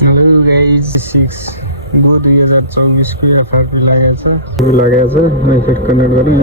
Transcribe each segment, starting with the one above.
hello guys 6 go 2024 को FRP लागेको छ मैं फिट कनेक्ट गरेँ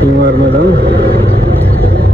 टिमरमा जाऊँ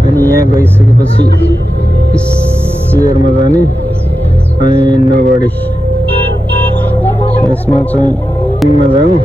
अनि यहाँ गइसकेपछि शेयरमा जाने अनि नोबडी यसमा चाहिँ टिममा जाऊँ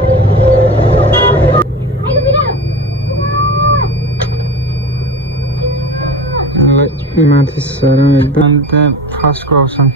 माथि सरौँ एकदम अन्त फर्स्टको अप्सन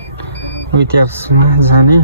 विथ एप्समा जाने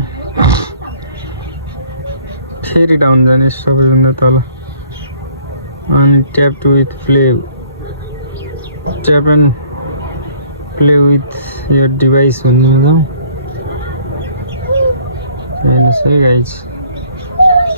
फेरि डाउन जाने सबैभन्दा तल अनि tap to with play tap and play with यो डिभाइस भन्नेमा जाउँ हेर्नुहोस् है गाइज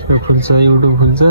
यो खुल्छ युट्युब खुल्छ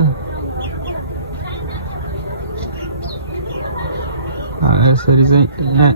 यसरी चाहिँ यहाँ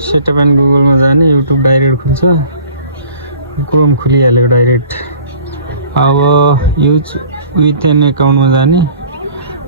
सेटअप एन्ड गुगलमा जाने युट्युब डाइरेक्ट खुल्छ क्रोम खुलिहालेको डाइरेक्ट अब युज विथ एन एकाउन्टमा जाने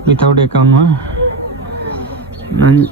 विथआउट एकाउन्टमा अनि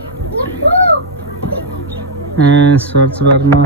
सर्च बारमा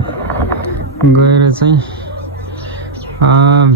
गएर चाहिँ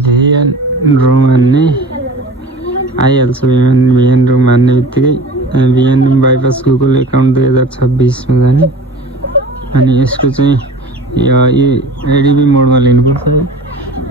भिएन रोम हान्ने आइहाल्छ भिएन रोम हान्ने बित्तिकै भिएन बाइपास गुगल एकाउन्ट 2026 में जाने अनि यसको चाहिँ एडीबी मोडमा लिनुपर्छ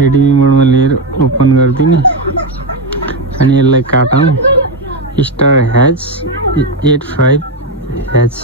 एडीबी मोडमा लिएर ओपन गरिदिने अनि यसलाई काटौँ स्टार ह्याच 85 ह्याच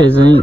यो चाहिँ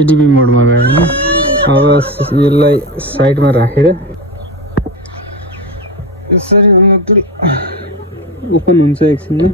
एडीबी मोडमा गयो अब यसलाई साइडमा राखेर यसरी ओपन हुन्छ एकछिनमा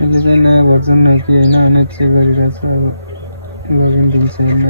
यो चाहिँ नयाँ भर्जन हो कि होइन भनेर चेक गरिरहेको छ अब लगइन दिन्छ होइन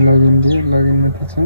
लगइन दियो लगइन माथि छ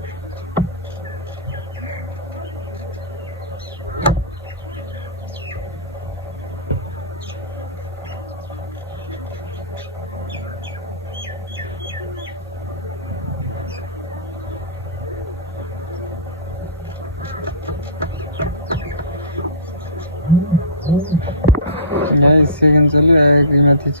सेकेन्ड चलिरहेको माथि छ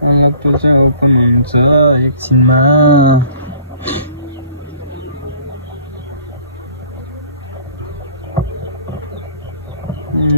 अनलक टु चाहिँ ओपन हुन्छ एकछिनमा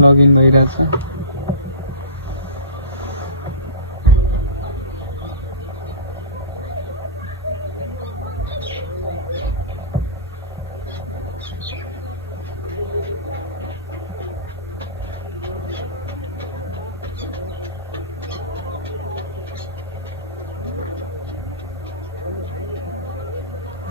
लगइन भइरहेछ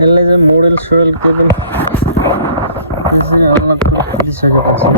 यसलाई चाहिँ मोडल सोडल के पनि यसरी अनलक गरिसकेपछि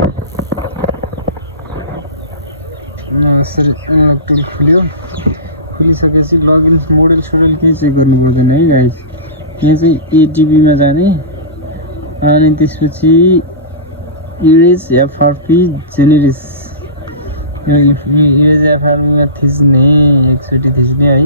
यसरी अनलक टुल खुल्यो खुलिसकेपछि लगइन मोडल सोडल केही चेक गर्नु पर्दैन है गाइज यहाँ चाहिँ एटिबीमा जाने अनि त्यसपछि इरेज एफआरपी जेनेरिस इरेज एफआरपीमा थिच्ने एकचोटि थिच्ने है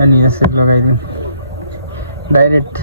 अनि यसरी लगाइदिउँ डाइरेक्ट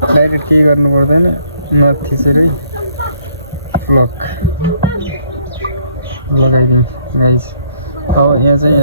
केही गर्नु पर्दैन नथिचेरै ब्लक लगाइदिउँ गाइज अब यहाँ चाहिँ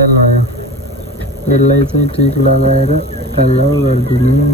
यसलाई चाहिँ टिक लगाएर तल्लो गरिदिने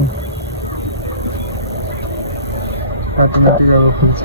अटोमेटिक अब खुल्छ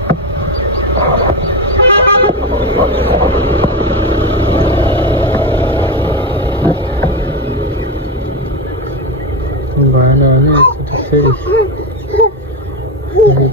भएन भने एकचोटि फेरि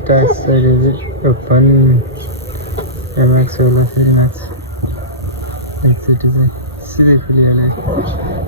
टाइट साइड ओपन एमाक्स होला फेरि माथि एकचोटि चाहिँ सिधै खुलिहाल्यो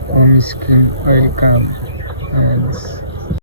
होम स्क्रिन वेलकम